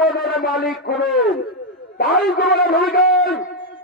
সম্পদের মালিক করুন। তাই করুন ভূমিকায়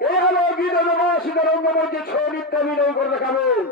এই হলো গীত নবাসিত রঙ্গমঞ্চে সৌনিত্য অভিনয় করে দেখাবেন।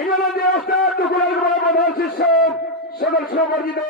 ইংরেজি ওস্তাদ দুকুলের প্রধান শিষ্য সকল সুপরিচিত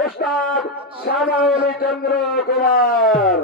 ওস্তাদ শ্যামল চন্দ্র কুমার।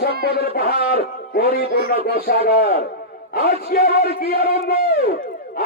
সম্পদের পাহাড়, পরিপূর্ণ কোষাগার। আজকে আমার কি আনন্দ,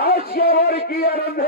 আজকে আমার কি আনন্দ।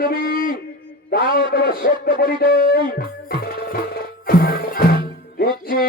তুমি তাও তোমার সত্য পরিচয় দিচ্ছি,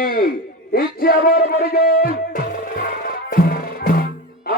দিচ্ছি আমার পরিচয়।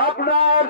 আপনার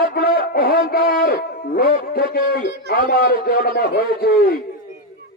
আপনার অহংকার লোভ থেকে আমার জন্ম হয়েছে।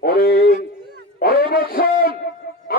ওরে ওরে বৎসন,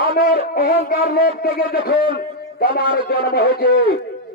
আমার অহংকার লোভ থেকে যখন তোমার জন্ম হয়েছে,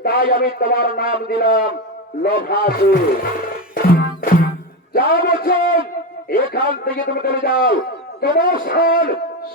তাই আমি তোমার নাম দিলাম লোভাসুর। যা বছর এখান থেকে তুমি চলে যাও, তোমার স্থান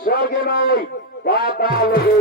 স্বর্গে নয় পাতালে।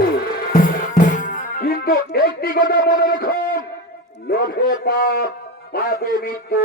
কিন্তু একটি কথা মনে রেখো, লোভে পাপ, পাপে মৃত্যু।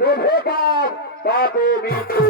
লোভে পাপ, পাপে মৃত্যু।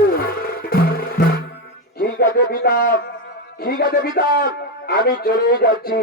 ঠিক আছে পিতা, ঠিক আছে পিতা, আমি চলে যাচ্ছি।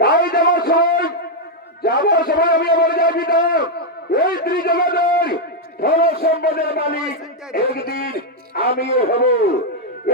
তাই যাওয়ার সময় আমি বলে যাই পিতা, ওই ত্রিজগতের ধন সম্পদের মালিক একদিন আমিও হব।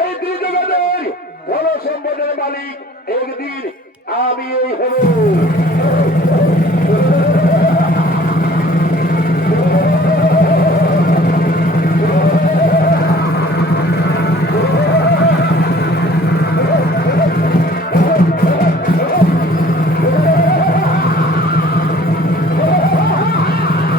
এই ত্রিজগতের ধন সম্পদের মালিক একদিন আমিও হব।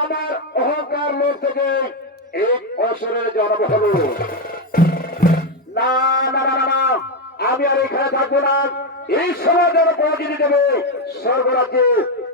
আমার অহংকার লোভ থেকে এক অসুরের জন্ম হলো। না না না না, আমি আর এখানে থাকবো না। এই সমাজের পরাজিত দেবে স্বর্গরাজ্যে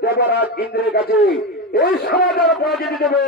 দেবরাজ ইন্দ্রের কাছে। এই সমাজের পরাজিত দেবে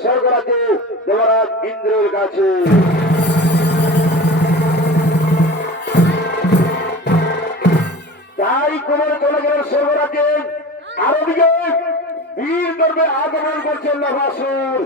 স্বর্গরাজ্যে দেবরাজ ইন্দ্রের কাছে। তাই কোমর চলে গেলেন স্বর্গরাজ্যে। আরো দিকে বীর গর্বে আগমন করছেন লোভাসুর,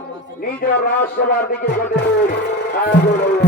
নিজের রাজসভার দিকে করতেছেন আগমন।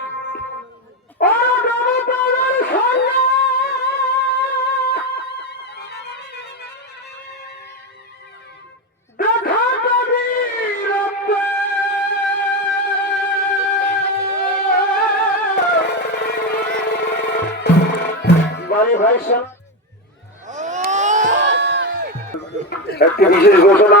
একটি বিশেষ ঘোষণা,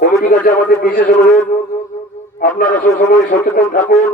কমিটির কাছে আমাদের বিশেষ অনুরোধ, আপনারা সবসময় সচেতন থাকুন,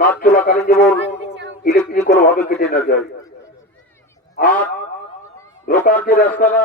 নাচ চলাকালীন যেমন ইলেকট্রিক কোনোভাবে কেটে না যায়। আর ঢোকার যে রাস্তাটা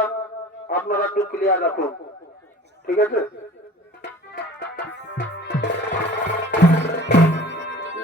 আপনারা একটু ক্লিয়ার রাখুন, ঠিক আছে?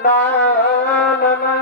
না না না,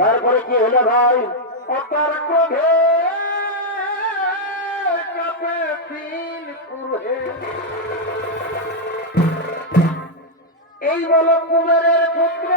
তারপরে কি হলো ভাই? অপার ক্রোধে কাঁপে তিন পুরুষে। এই বলো কুমারের পুত্র,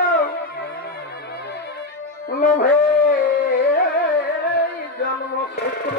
লোভে জন্মসূত্র।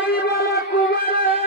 এই বলো কুমারের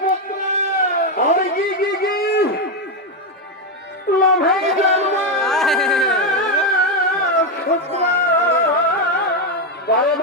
পুত্র, আর কি কি কি লোভে জন্ম সূত্র। বারে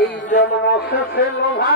এই জন্ম শেষে লোভা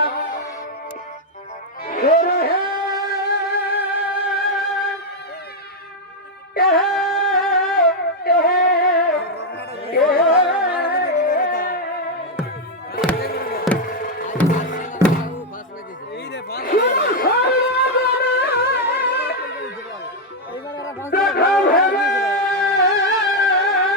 হে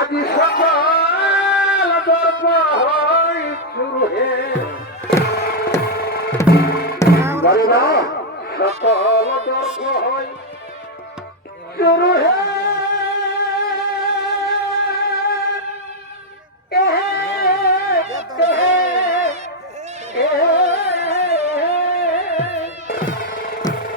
আজি সকাল দর্প হয় শুরু হে সকাল দর্প হয় শুরু হে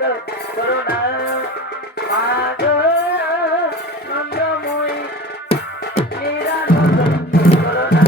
নিরানন্দ করুণা মাগ নন্দময়ী নিরানন্দ করুণা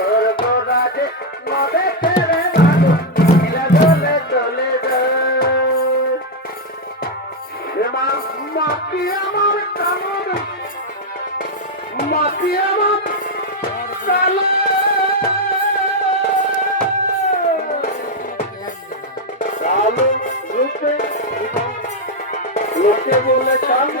লোকে বলে কালো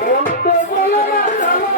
মন তো বলে না কালো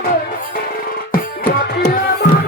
মাটি আমার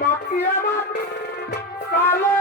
মাটি আমার কালো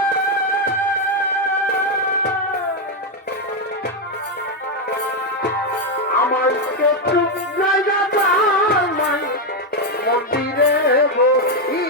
আমার একটু জায়গা নাই মন্দিরে বসি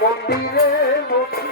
মন্দিরে বসি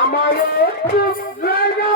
আমার একটু জায়গা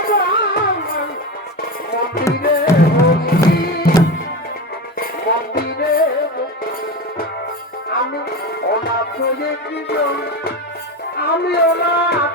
নাই মন্দিরে বসি মন্দিরে আমি অনাথ হয়েছিলাম আমি অনাথ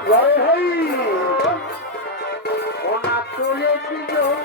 অনাথ হয়েছিলাম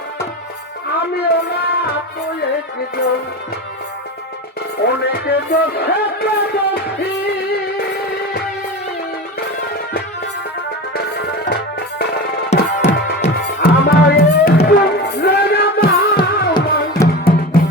আমি অনাথ হয়েছিলাম অনেকে দোষে দোষী আমার একটু জায়গা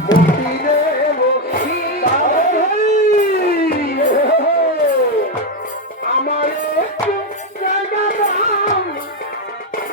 মন্দিরে বসি আমার একটু জায়গা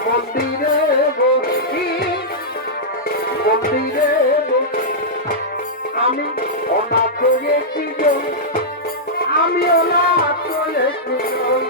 মন্দিরে বসি মন্দিরে আমি অনাথ হয়েছিলাম আমি অনাথ হয়েছিলাম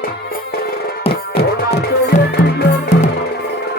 অনাথ হয়েছিলাম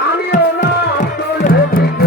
আমি অনাথ হয়েছিলাম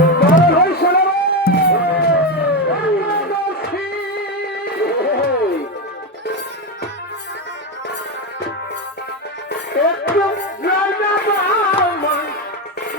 একটু জায়গা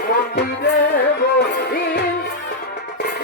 মন্দিরে বসি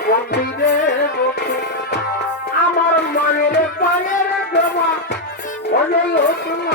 মন্দিরে বসি আমার মনের পায়ের জমা হয়ে উঠল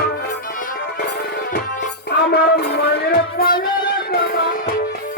আমার মনের পায়ের জমা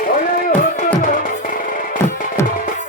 হয়ে উঠল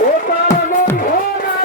ও তার বন্ধনা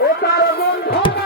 ও তার বন্ধনা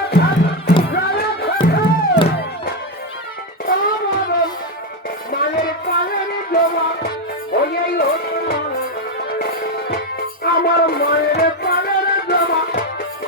মায়ের পায়ের জমা হয়ে উঠল আমার মায়ের পায়ের জমা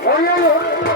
হয়ে উঠল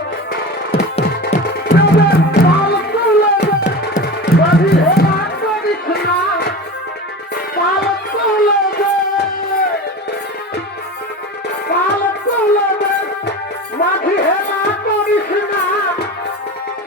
মাঝি হেলা করিস না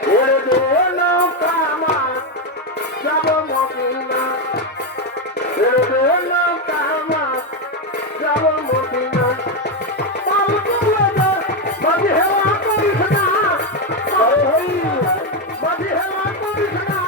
ছেড়ে দে নৌকা আমার যাব মদিনা ছেড়ে দে নৌকা আমার যাব মদিনা মাঝি হেলা করিস না মাঝি হেলা করিস না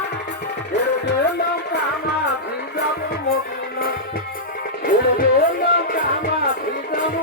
ছেড়ে দে নৌকা মাঝি যাব মদিনা ছেড়ে দে নৌকা মাঝি যাব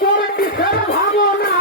তোর কিসের ভাবনা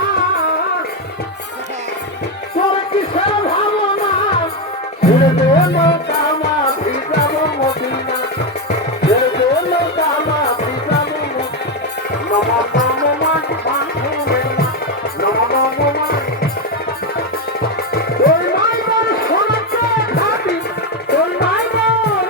ছেড়ে দে নৌকা মাঝি যাব মদিনা ছেড়ে দে নৌকা মাঝি যাব নম নম মান মান নম নম মান তোর নাই বল সোনাকে খাবি তোর নাই বল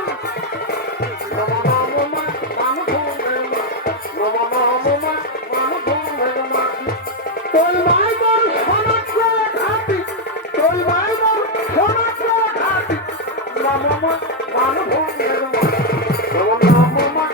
নম নম মান মান নম নম মান মান তোর নাই বল সোনাকে খাবি তোর নাই বল সোনাকে খাবি নম মান মান নম নম মান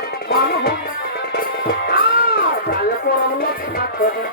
গায়ে পড়াম লক্ষ্মা করে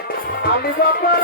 আলি বাবার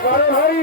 ঘর ভাই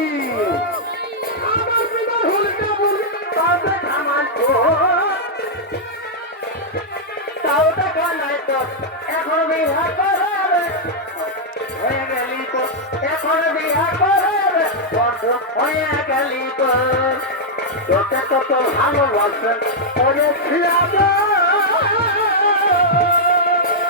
আমার বিনা হুলকা বলি তাতে খামার তাও টাকা নাই তো এখন বিহা করে হয়ে গেলি তো এখন বিহা করে হয়ে গেলি তো তোকে কত ভালোবাসেন ওরে ছিয়াবে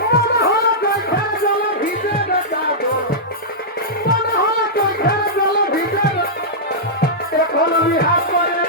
মনে হয় চোখের জলে ভিজে যাবো মনে হয় চোখের জলে ভিজে এখন বিহা করে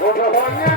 ও হয়ে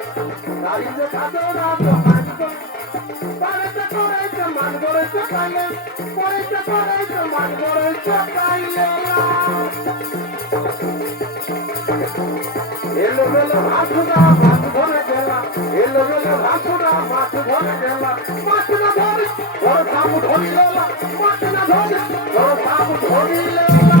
এলো বেলো ভাসুরা মাছ ধরে গেলা এলো বেলো ভাসুরা মাছ ধরে গেলা মাছ না ধরে বড় সাপু ধরিলেলা মাছ না ধরে বড় সাপু ধরিলেলা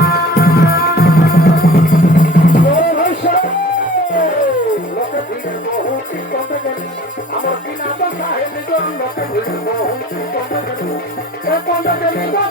লোকে ভিড়ে বহু কমে গেলে আমার কিনা তো সাহেব লোকে ভিড়ে বহু কমে গেলে এ কমে গেলি গো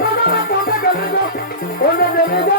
কমে গেলি গো কমে গেলি গো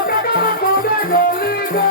কমে গেলি গো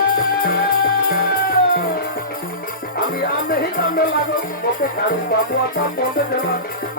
আমি আর नहीं दमे लागो ओके कारू बाबू आपा पोंदे देला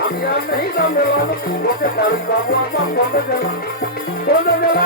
আমি আর नहीं दमे लागो ओके कारू बाबू आपा पोंदे देला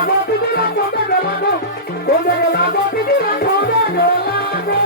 गो दिदिला पोंदे देला गो दिदिला पोंदे देला गो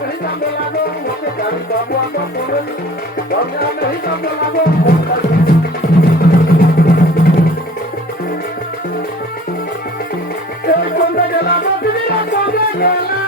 नहीं दमे लागो ओके कारू बाबू आपा पोंदे আমি আর नहीं दमे लागो এই পোंदे देला गो दिदिला पोंदे देला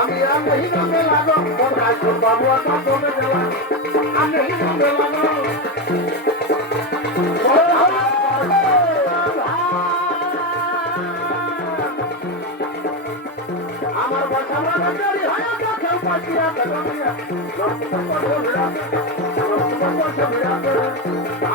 আমি আর नहीं दमे लागो कारू बाबू आपा पोंदे देला আমি नहीं दमे लागो আমার বর্ষা বাগান হয় খেল পাঠিয়া বেগমিয়া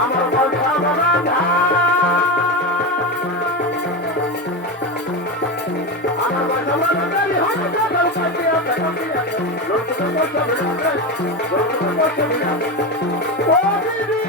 আমার বর্ষা বাগান আমার বর্ষা বাগান হয় খেল পাঠিয়া বেগমিয়া ও দিদি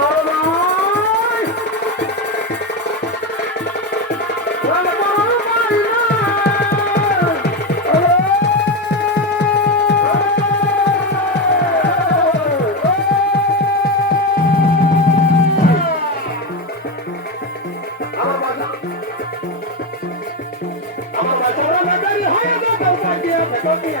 সবাই তোরা নাগারি হয়ে যা তোমরা দিয়ে ফেটো দিয়ে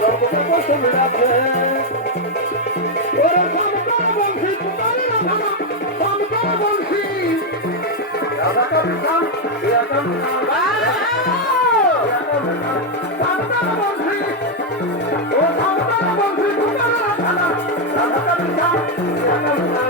লোককে পছন্দ রাখে ওরা সমতল বংশী তোমারই না সমতল বংশী রাধা কবিতা ইয়া কবিতা সমতল বংশী ও সমতল বংশী তোমারই না রাধা কবিতা ইয়া কবিতা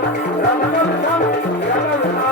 রাধা কবিতা ইয়া কবিতা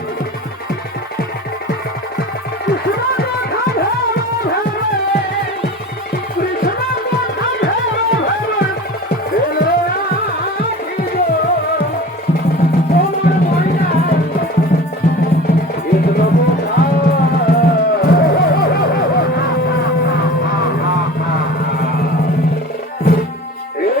এই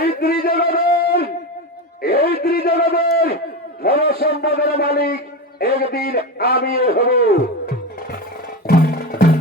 সেদিন আমি হব।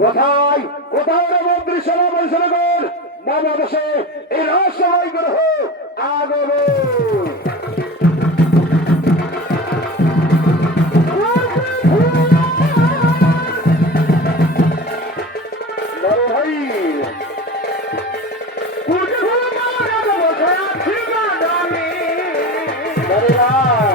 কোথায় কোথায় মন্ত্রী সভা পরিচালক বাংলাদেশে এই রহস্যময় গ্রহ আগমন।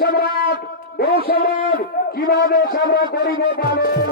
সম্রাট বহু সম্রাট কিভাবে সম্রাট গরিবে পালন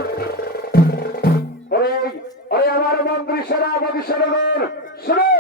আমার মন্ত্রী সেনাপতি সেনাগণ শুনো,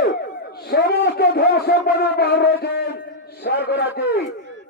সমস্ত ধন সম্পদের পাহাড় রয়েছে স্বর্গরাজ্যে।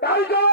তাই জন্য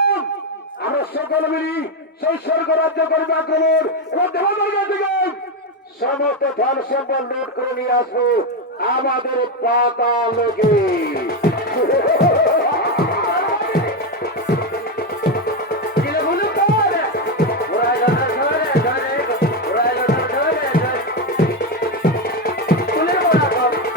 আমরা সকল মিলি সেই স্বর্গরাজ্য করবে আক্রমণ এবং দেবতার থেকে সমস্ত ধন সম্পদ লুট করে নিয়ে আসবো আমাদের পাতালকে।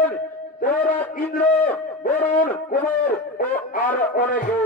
আছেন দেবরাজ ইন্দ্র, বরুণ, কুমার ও আর অনেকে।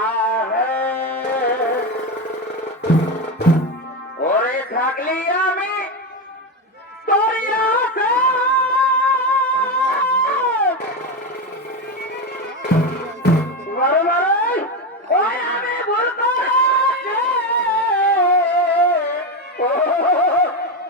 আহে ওরে থাকলি আমি তোরই আশা বারে বারে ওই আমি ভুল করেছি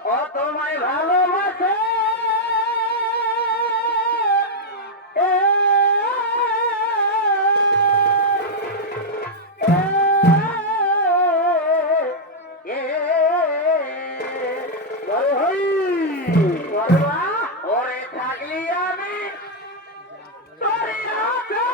ও তোমায় ভালোবাসে এ, এ, এ, বারে ভাই বলবা, ওরে থাকলি আমি তোরই আশা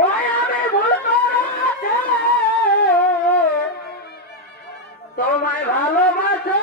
ওই আমি ভুল করেছি তোমায় ভালোবাসে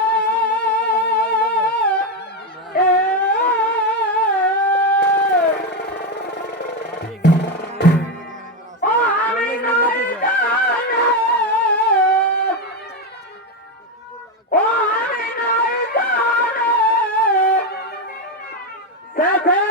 এ, ও আমি নই জানে ও আমি নই জানে শেষে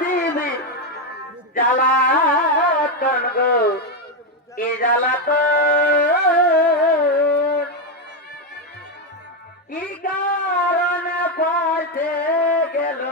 দিবি জ্বালাতন গো এ জ্বালাতন কি কারণে পৌঁছে গেল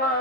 মা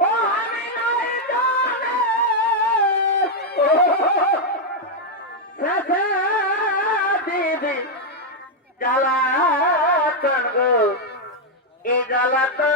ও আমি নই জানে শেষে দিবি জ্বালাতন গো এ জ্বালাতন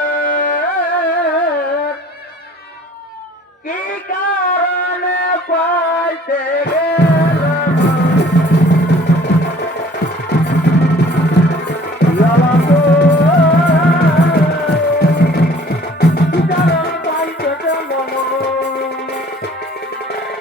কি কারণে পৌঁছে গেল মা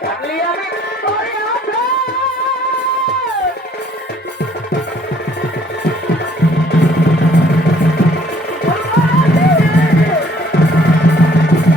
থাকলি আমি তোরই আশা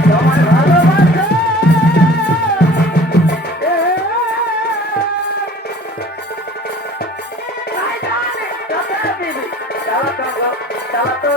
তোমায় ভালোবাসে এ, নাই জানে শেষে দিবি জ্বালাতন গো জ্বালাতন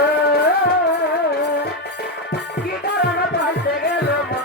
কি কারণে পৌঁছে গেল মা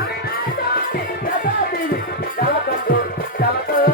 আমি নাই জানি শেষে দিবি জ্বালাতন গো জ্বালাতন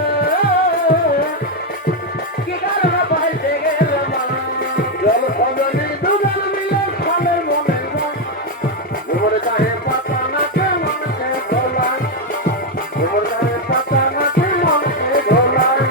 কি কারণে পৌঁছে গেল মা জল খঞ্জনি দুজন মিলে খালের মনে যায় ঘুমর গায়ে পাতা নাচে মনকে ভোলায় ঘুমর গায়ে পাতা নাচে মনকে ভোলায়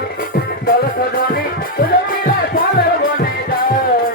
চল সজনী তুজো মিলে সালের বনে যায়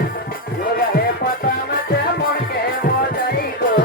যোগা হে পাতা নাচে মনকে মজাই গো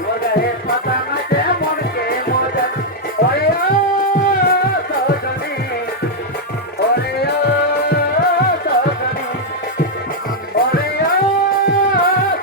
যোগা হে পাতা নাচে মনকে মজাই ওরে ও সজনী ওরে ও সজনী ওরে ও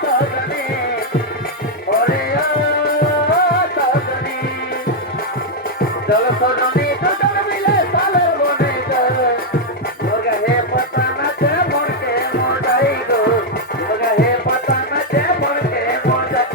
সজনী ওরে ও সজনী চল সজনী দুজন মিলে সালের বনে যায় যোগা হে পাতা নাচে মনকে মজাই গো যোগা হে পাতা নাচে মনকে মজাই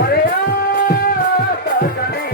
ওরে ও সজনী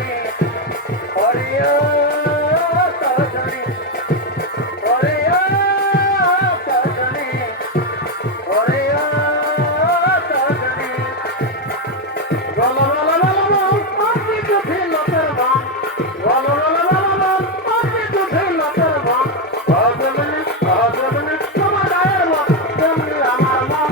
ওরে ও সজনী ওরে ও সজনী ওরে ও সজনী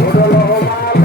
Udalo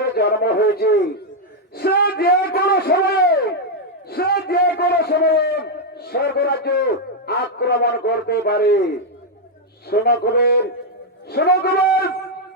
শরীরে জন্ম হয়েছে, সে যে কোনো সময়ে স্বর্গরাজ্য আক্রমণ করতে পারে। শোনো কুবের,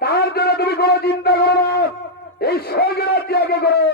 তার জন্য তুমি কোনো চিন্তা করো না। এই স্বর্গরাজ্য আগে করো,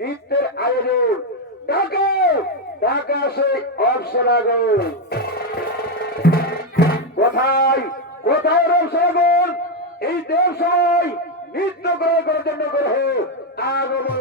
নিত্যের আয়োজন টাকা সেই অপসরাগণ কোথায় রবসাগর এই দেব সময় নৃত্য করার জন্য গ্রহ আগমন।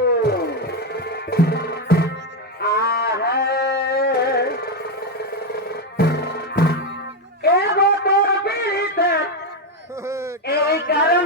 এই কারণ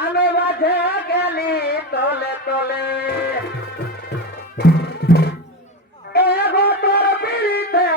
আমি বাজে গেলি তলে তলে এগো তোর পীড়িতে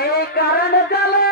এই কারণ চলে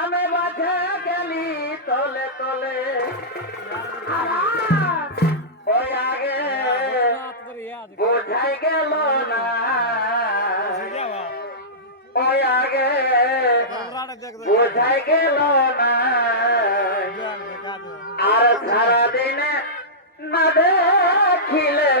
আমি বাজে গেলি তলে তলে ওই আগে বোঝাই গেল না, ওই আগে বোঝাই গেল না, আর সারাদিনে না দেখিলে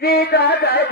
জিতা যায়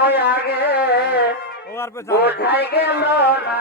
ওই আগে বোঝাই গেল না,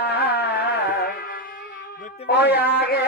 ওই আগে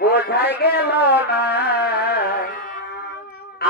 বোঝাই গেল না,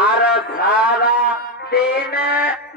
আর সারা দিনে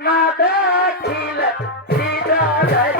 না দেখিলে জিতা যায়।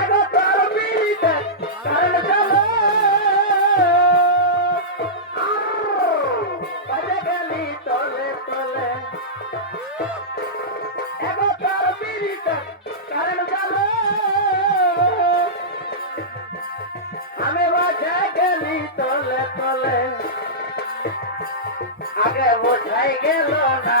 আগে বোঝাই গেল না,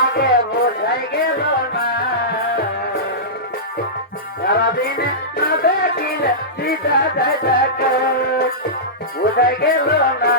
আগে বোঝাই গেল না, সারাদিন না দেখিলে জিতা যায় থাকে, বোঝাই গেল না,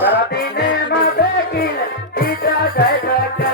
সারাদিনে না দেখিলে জিতা যায় থাকে।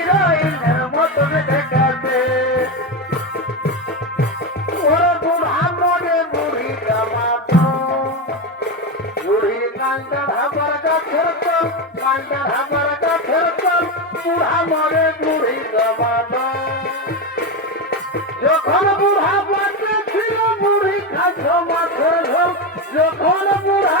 যখন বুড়া বাচ্চা ছিল বুড়ি খাচ্ছ মাছের ঝোল, যখন বুড়া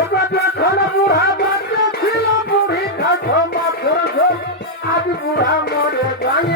এবার যখন বুড়া বাচ্চা ছিল বুড়ি খাচ্ছ মাছের ঝোল, আজ বুড়া মরে যায়,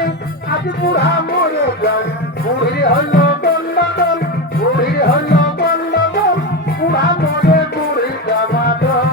আজ বুড়া মরে যায়, বুড়ি হল গন্ডগোল, বুড়ি হল গন্ডগোল, বুড়া মরে বুড়ি জামাদল,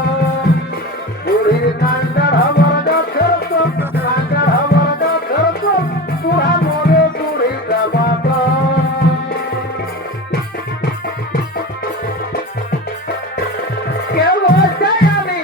বুড়ির কান্ডার হবার গাছের তো কান্ডার হবার গাছের তো বুড়া মরে বুড়ি জামাদল। কেউ বলছে আমি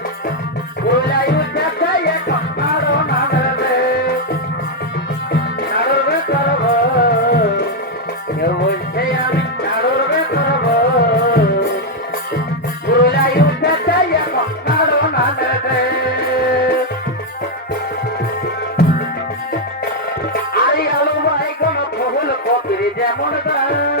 যেমন দাম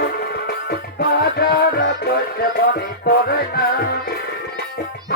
বাজার চলছে বনে তোরে না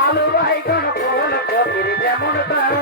আলু বাইগন ফুলকপির যেমন দাম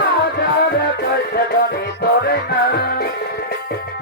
বাজার চলছে বনে তোরে না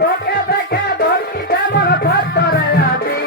তোকে দেখে ধরছি যেমন ভেতরে আমি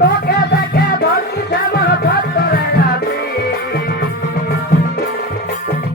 তোকে দেখে ধরছি যেমন ভেতরে আমি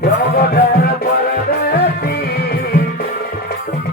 জগতের পরদেশি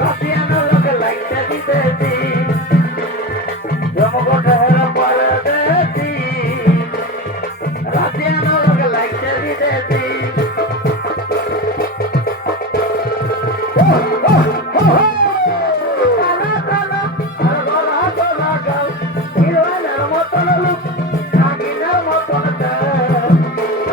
রাশিয়ানো লোক লাইতে দিতেছি জগতের পরদেশি রাশিয়ানো লোক লাইতে দিতেছি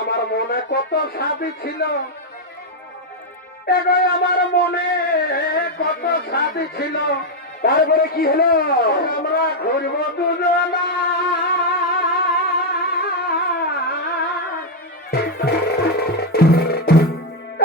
আমার মনে কত সাথী ছিল, এগোয় আমার মনে কত সাথী ছিল। তারপরে কি হলো? আমরা ঘুরব দুজনা,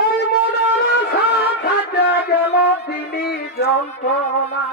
এই মনের সাথে গেল তিনি যন্ত্রণা।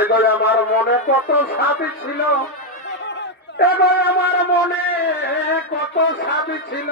এগোয় আমার মনে কত সাথী ছিল, এগোয় আমার মনে কত সাথী ছিল।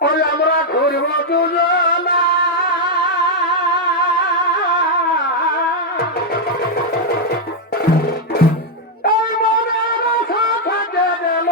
ওই আমরা ঘুরব দুজনা এই মনের আশা থাকে গেল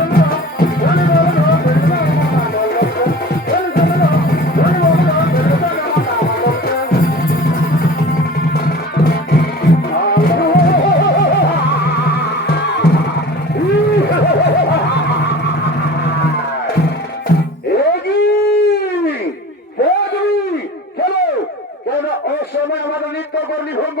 সময় আমাদের নৃত্য কর্মী ভঙ্গ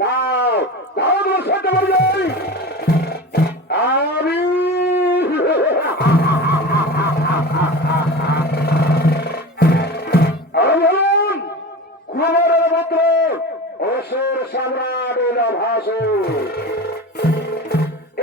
দাও দাও তোমার সাথে বলি আমি কুমারের পুত্র অসুর সম্রাট ভাসুর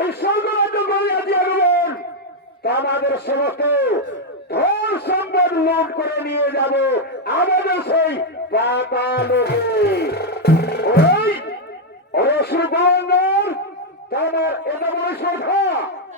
এই স্বর্গরাজ্য করিয়া দিয়ে দেবেন আমাদের সমস্ত ধন সম্পদ লুট করে নিয়ে যাব আমাদের সেই পাতালোকে ওই অসুর গঙ্গার তোমার এটা বলে শ্রদ্ধা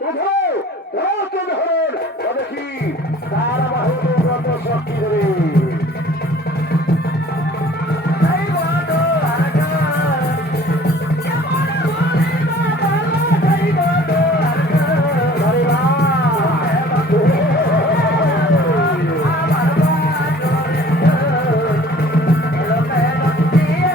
কোথাও ধরতে ধরেন দেখি তার বাহুদের কত শক্তি করে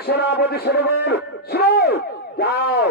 সেনাপতি সেনাগণ শুনো যাও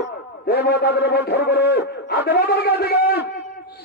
দেবতাদের বন্ধন করো আর দেবতার কাছে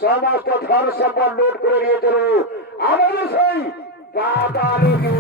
সমস্ত ধন সম্পদ লুট করে নিয়ে চলো আমাদের সেই পাতালোকে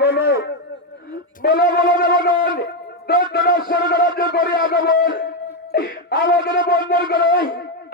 বলো বলো বলো দেবগণ দত্তনাথ স্বর্গরাজ্য করে আগমন আমাদের বন্ধন করে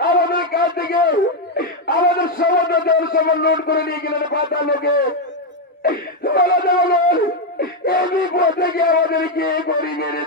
আমাদের কাছ থেকে আমাদের সমস্ত জল সমান নোট করে নিয়ে গেলেন পাতা লোকে বলাতে বলুন এই বিপদ থেকে আমাদের কে করিবে রে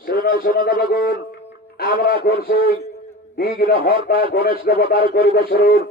শোনো শোনো দেবগুণ আমরা করছি বিঘ্ন হর্তা গণেশ দেবতার করিবে স্বরূপ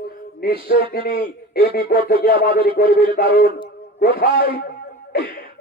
নিশ্চয় তিনি এই বিপদ থেকে আমাদেরই করিবেন দারুণ কোথায়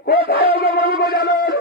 কোথায় হবে প্রভু জানেন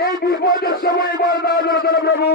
এই বিপদের সময় একবার নাও ধরেছেন প্রভু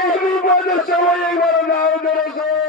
এই বিপদের সময় একবার নাও ধরেছেন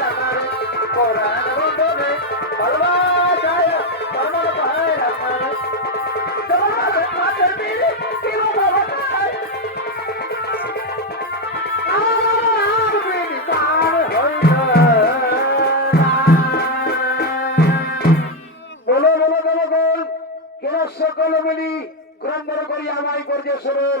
সকলে মিলি ক্রন্দন করি আমায় করছে শুনুন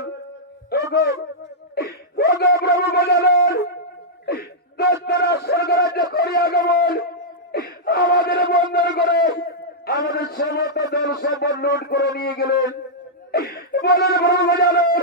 প্রভু বলেন স্বর্গরাজ্য করিয়া গমন আমাদের বন্ধন করে আমাদের সমস্ত দল সম্পদ লুট করে নিয়ে গেলেন বলেন প্রভু জানেন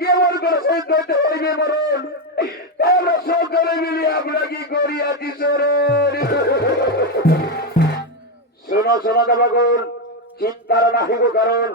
কেমন করে সেই দৈত্য হইবে মরণ আমরা সকলে মিলি আমরা কি করিয়াছি শোনো শোনো দেবগুণ চিন্তার নাহিব কারণ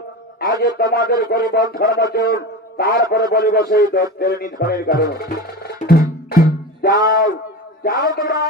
আগে তোমাদের করে বন্ধন বচন তারপরে বলিব সেই দত্তের নিধনের কারণ যাও যাও তোমরা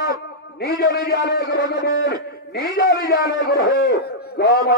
নিজ নিজ আলোক রগমের নিজ নিজ আলোক রহ গম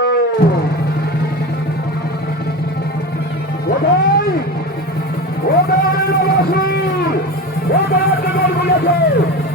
কোথায় কোথায় নবাসুর কোথায় জগৎ বলেছে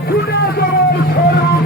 ছুটে জগৎ স্বরূপ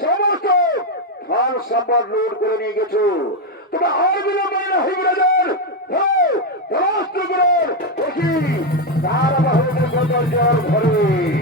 সমস্ত ধন সম্পদ লুট করে নিয়ে গেছো তোমরা আর বিলম্ব হিমরাজার দেখি তার বাহুদের জল ভরে